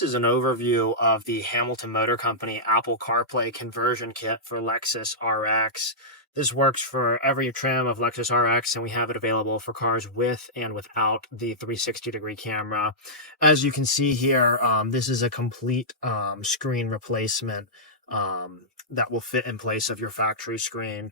This is an overview of the Hamilton Motor Company Apple CarPlay conversion kit for Lexus RX. This works for every trim of Lexus RX, and we have it available for cars with and without the 360-degree camera. As you can see here, this is a complete screen replacement that will fit in place of your factory screen.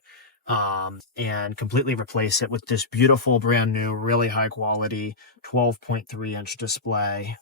And completely replace it with this beautiful brand new, really high quality 12.3-inch display.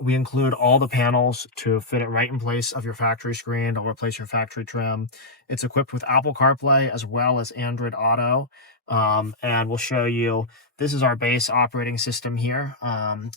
We include all the panels to fit it right in place of your factory screen. It'll replace your factory trim. It's equipped with Apple CarPlay as well as Android Auto. And we'll show you, this is our base operating system here.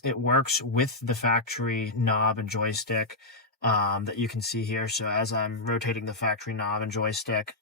It works with the factory knob and joystick that you can see here. So as I'm rotating the factory knob and joystick,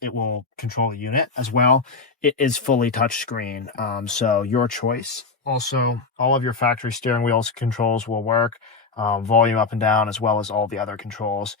it will control the unit as well. It is fully touchscreen, so your choice. Also, all of your factory steering wheels controls will work, volume up and down, as well as all the other controls.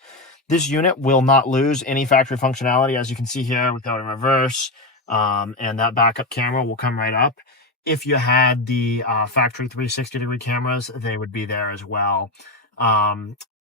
This unit will not lose any factory functionality, as you can see here, without in reverse, and that backup camera will come right up. If you had the factory 360-degree cameras, they would be there as well.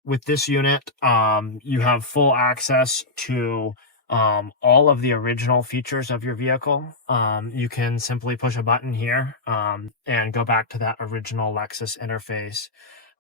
With this unit, you have full access to all of the original features of your vehicle. You can simply push a button here and go back to that original Lexus interface.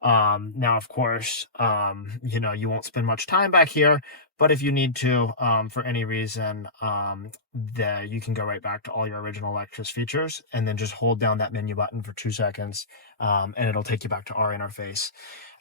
Now, of course, you won't spend much time back here, but if you need to, for any reason, you can go right back to all your original Lexus features and then just hold down that menu button for 2 seconds, and it'll take you back to our interface.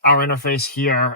Our interface here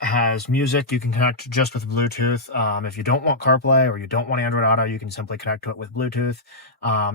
has music. You can connect just with Bluetooth. If you don't want CarPlay or you don't want Android Auto, you can simply connect to it with Bluetooth.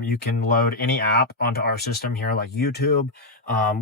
You can load any app onto our system here, like YouTube.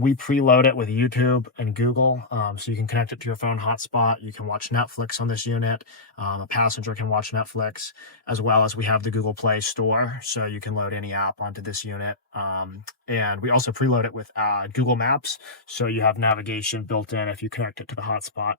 We preload it with YouTube and Google, so you can connect it to your phone hotspot. You can watch Netflix on this unit. A passenger can watch Netflix, as well as we have the Google Play Store, so you can load any app onto this unit. And we also preload it with Google Maps, so you have navigation built in if you connect it to the hotspot.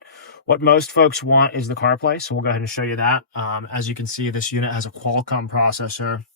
What most folks want is the CarPlay, so we'll go ahead and show you that. As you can see, this unit has a Qualcomm processor.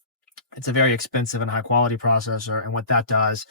It's a very expensive and high quality processor, and what that does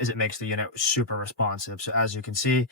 is it makes the unit super responsive. So as you can see,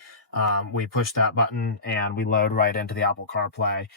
we push that button and we load right into the Apple CarPlay.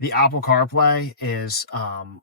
The Apple CarPlay is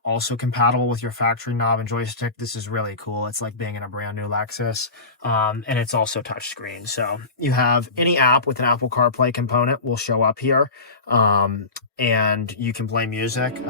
also compatible with your factory knob and joystick. This is really cool. It's like being in a brand new Lexus, and it's also touchscreen. So you have any app with an Apple CarPlay component will show up here, and you can play music.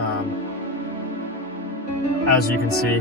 As you can see,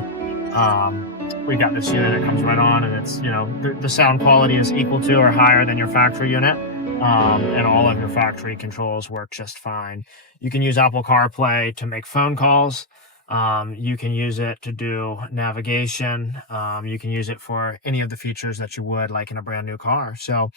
we got this unit, it comes right on, and it's, the sound quality is equal to or higher than your factory unit, and all of your factory controls work just fine. You can use Apple CarPlay to make phone calls. You can use it to do navigation. You can use it for any of the features that you would like in a brand new car. So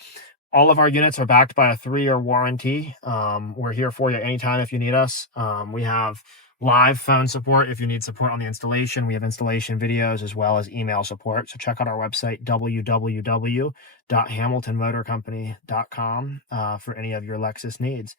all of our units are backed by a 3-year warranty. We're here for you anytime if you need us. We have live phone support if you need support on the installation. We have installation videos as well as email support. So check out our website, www.hamiltonmotorcompany.com, for any of your Lexus needs.